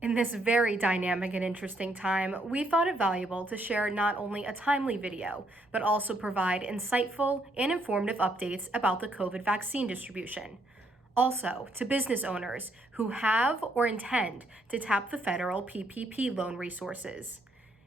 In this very dynamic and interesting time, we thought it valuable to share not only a timely video, but also provide insightful and informative updates about the COVID vaccine distribution. Also, to business owners who have or intend to tap the federal PPP loan resources.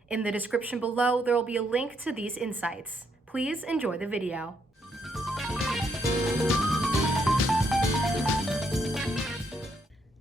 In the description below, there will be a link to these insights. Please enjoy the video.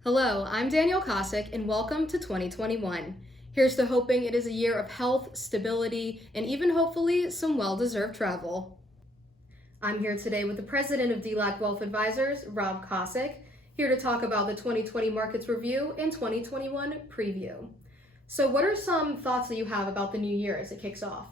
Hello, I'm Danielle Kosick, and welcome to 2021. Here's to hoping it is a year of health, stability, and even hopefully some well-deserved travel. I'm here today with the president of DLAC Wealth Advisors, Rob Kosick, here to talk about the 2020 Markets Review and 2021 Preview. So what are some thoughts that you have about the new year as it kicks off?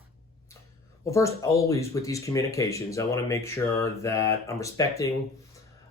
Well, first, always with these communications, I want to make sure that I'm respecting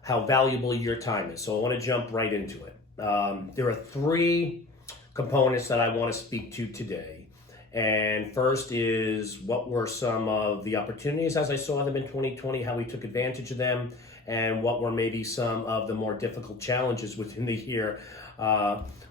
how valuable your time is. So I want to jump right into it. There are three components that I want to speak to today. And first is what were some of the opportunities as I saw them in 2020, how we took advantage of them, and what were maybe some of the more difficult challenges within the year,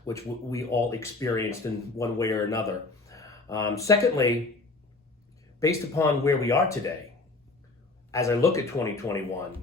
which we all experienced in one way or another. Secondly, based upon where we are today, as I look at 2021,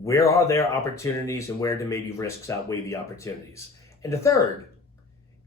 where are there opportunities and where do maybe risks outweigh the opportunities? And the third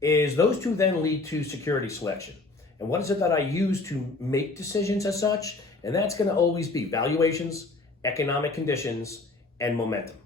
is those two then lead to security selection. And what is it that I use to make decisions as such? And that's going to always be valuations, economic conditions, and momentum.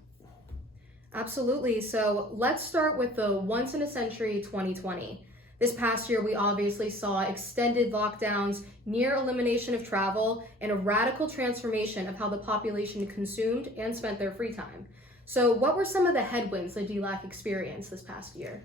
Absolutely. So let's start with the once in a century 2020. This past year, we obviously saw extended lockdowns, near elimination of travel, and a radical transformation of how the population consumed and spent their free time. So what were some of the headwinds that DLAC experienced this past year?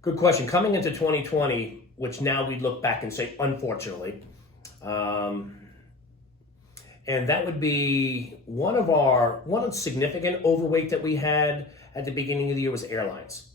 Good question. Coming into 2020, which now we look back and say, unfortunately, and that would be one of the significant overweight that we had at the beginning of the year was airlines.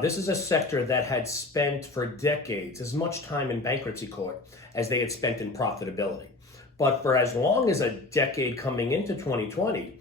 This is a sector that had spent for decades as much time in bankruptcy court as they had spent in profitability. But for as long as a decade coming into 2020,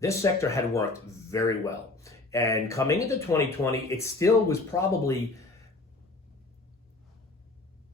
this sector had worked very well. And coming into 2020, it still was probably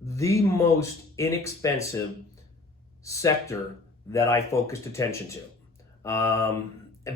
the most inexpensive sector that I focused attention to.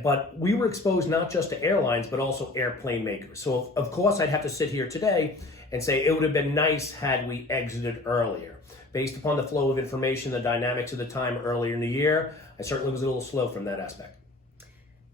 But we were exposed not just to airlines, but also airplane makers. So of course I'd have to sit here today and say it would have been nice had we exited earlier. Based upon the flow of information, the dynamics of the time earlier in the year, I certainly was a little slow from that aspect.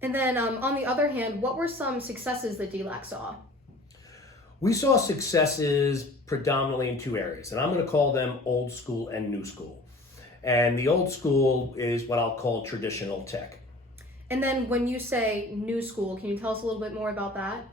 And then on the other hand, what were some successes that DLAC saw? We saw successes predominantly in two areas, and I'm going to call them old school and new school. And the old school is what I'll call traditional tech. And then when you say new school, can you tell us a little bit more about that?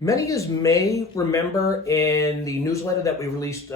Many of us may remember in the newsletter that we released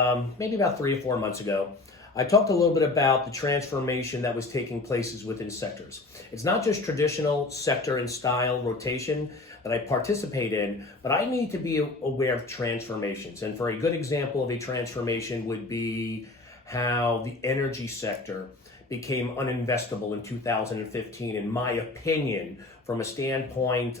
maybe about 3 or 4 months ago, I talked a little bit about the transformation that was taking places within sectors. It's not just traditional sector and style rotation that I participate in, but I need to be aware of transformations. And for a good example of a transformation would be how the energy sector became uninvestable in 2015, in my opinion, from a standpoint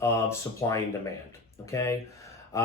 of supply and demand, okay?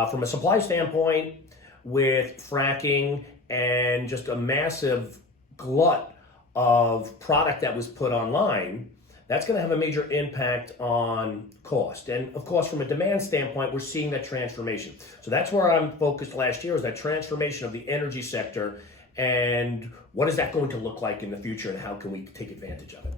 From a supply standpoint, with fracking and just a massive glut of product that was put online, that's gonna have a major impact on cost. And of course, from a demand standpoint, we're seeing that transformation. So that's where I'm focused last year, is that transformation of the energy sector. And what is that going to look like in the future, and how can we take advantage of it?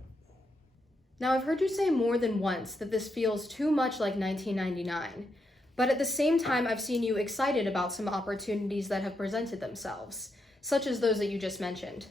Now, I've heard you say more than once that this feels too much like 1999, but at the same time, I've seen you excited about some opportunities that have presented themselves, such as those that you just mentioned.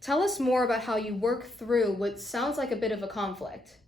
Tell us more about how you work through what sounds like a bit of a conflict.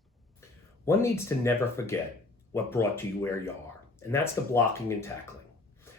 One needs to never forget what brought you where you are, and that's the blocking and tackling.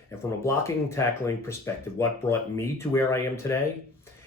And from a blocking and tackling perspective, what brought me to where I am today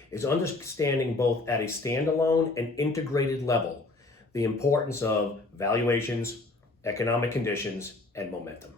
is understanding both at a standalone and integrated level the importance of valuations, economic conditions, and momentum.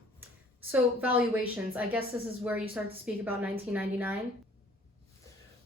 So valuations, I guess this is where you start to speak about 1999.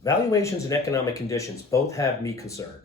Valuations and economic conditions both have me concerned,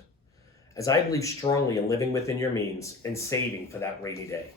as I believe strongly in living within your means and saving for that rainy day.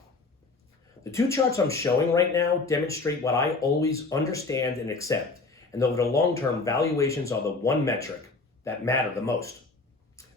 The two charts I'm showing right now demonstrate what I always understand and accept, and over the long term, valuations are the one metric that matter the most.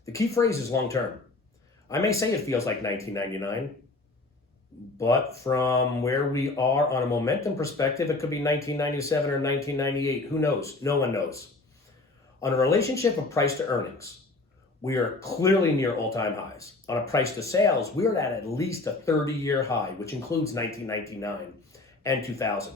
The key phrase is long term. I may say it feels like 1999, but from where we are on a momentum perspective, it could be 1997 or 1998. Who knows? No one knows. On a relationship of price to earnings, we are clearly near all-time highs. On a price to sales, we're at least a 30-year high, which includes 1999 and 2000.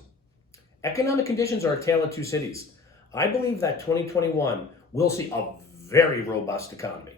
Economic conditions are a tale of two cities. I believe that 2021 will see a very robust economy.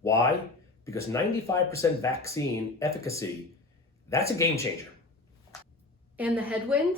Why? Because 95% vaccine efficacy, that's a game changer. And the headwind?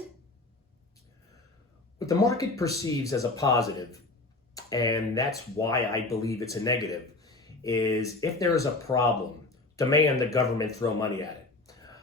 What the market perceives as a positive, and that's why I believe it's a negative, is if there is a problem, demand the government throw money at it.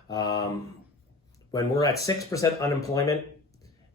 When we're at 6% unemployment,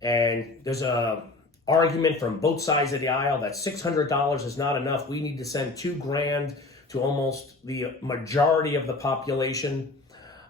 and there's a argument from both sides of the aisle that $600 is not enough, we need to send $2,000 to almost the majority of the population.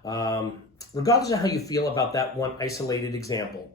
Regardless of how you feel about that one isolated example,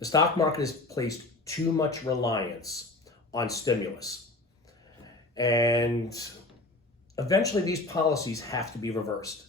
the stock market has placed too much reliance on stimulus. And eventually these policies have to be reversed.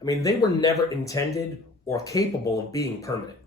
I mean, they were never intended or capable of being permanent.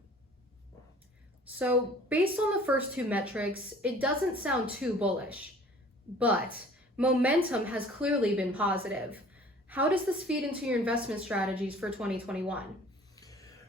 So, based on the first two metrics, it doesn't sound too bullish. But momentum has clearly been positive. How does this feed into your investment strategies for 2021?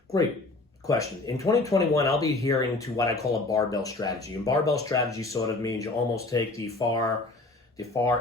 Great question. In 2021, I'll be adhering to what I call a barbell strategy. And barbell strategy sort of means you almost take the far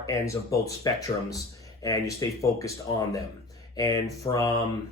ends of both spectrums and you stay focused on them. And from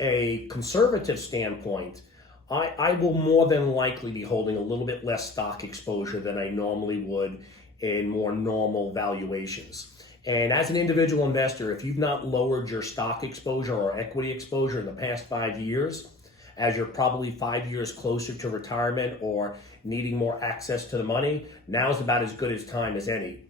a conservative standpoint, I will more than likely be holding a little bit less stock exposure than I normally would in more normal valuations. And as an individual investor, if you've not lowered your stock exposure or equity exposure in the past 5 years, as you're probably 5 years closer to retirement or needing more access to the money, now's about as good a time as any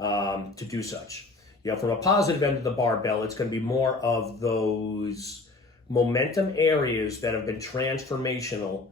to do such. You know, from a positive end of the barbell, it's going to be more of those momentum areas that have been transformational,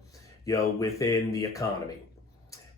within the economy,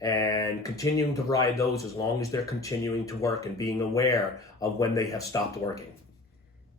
and continuing to ride those as long as they're continuing to work and being aware of when they have stopped working.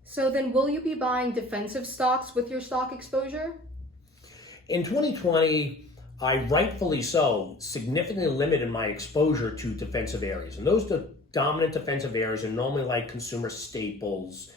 So then will you be buying defensive stocks with your stock exposure? In 2020, I rightfully so significantly limited my exposure to defensive areas. And those dominant defensive areas are normally like consumer staples,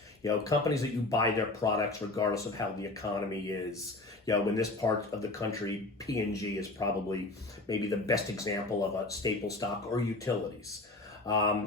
companies that you buy their products regardless of how the economy is. In this part of the country, P&G is probably maybe the best example of a staple stock, or utilities.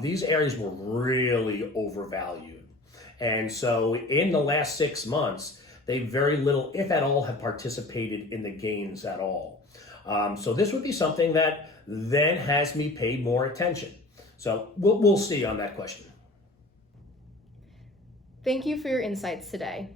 These areas were really overvalued. And so in the last 6 months, they very little, if at all, have participated in the gains at all. So this would be something that then has me pay more attention. So we'll see on that question. Thank you for your insights today.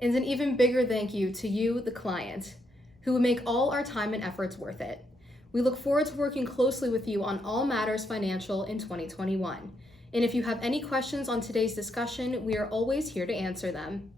And an even bigger thank you to you, the client, who would make all our time and efforts worth it. We look forward to working closely with you on all matters financial in 2021. And if you have any questions on today's discussion, we are always here to answer them.